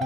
霓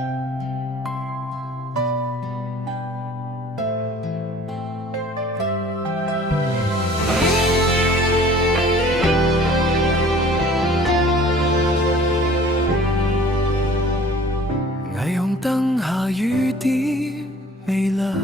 虹燈下雨點微亮，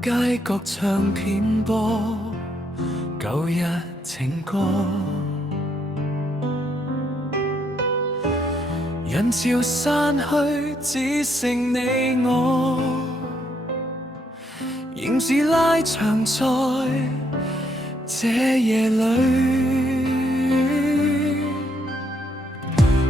街角唱片播舊日情歌，人潮散去，只剩你我，仍是拉長在這夜裏。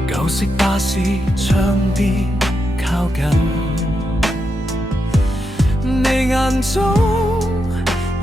舊式巴士窗邊靠近，你眼中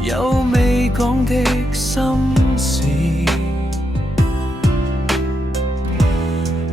有未講的心事，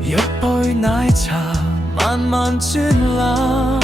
一杯奶茶慢慢轉冷，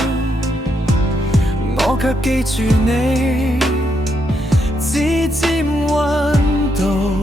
我卻記住你指尖溫度。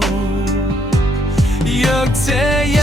若這一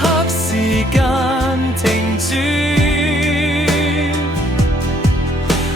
刻時間停住，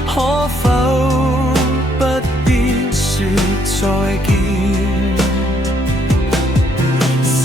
可否不必說再見？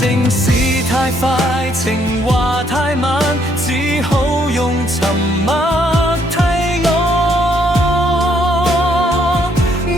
城市太快，情話太慢，只好用沉默替我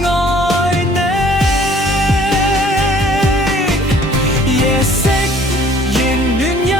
愛你。夜色仍暖因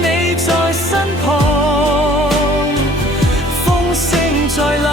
你在身旁，風聲再冷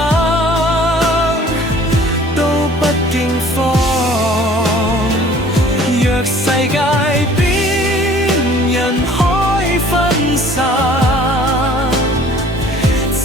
都不驚慌。若世界變人海分散，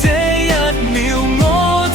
這一秒我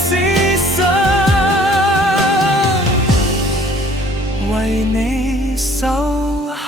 只想為你守候。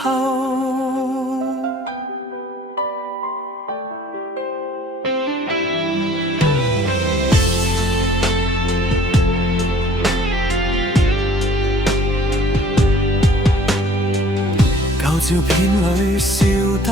舊照片裏笑得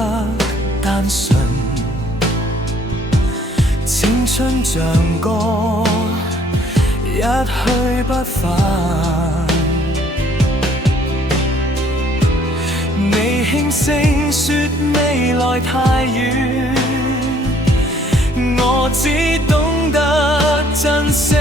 單純，青春像歌，一去不返。你輕聲說未來太遠，我只懂得珍惜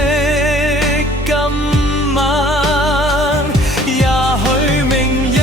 今晚。也許明日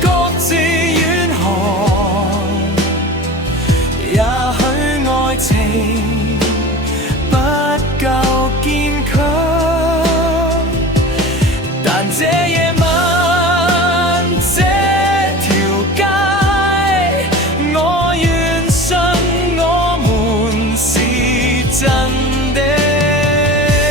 各自遠航，也許愛情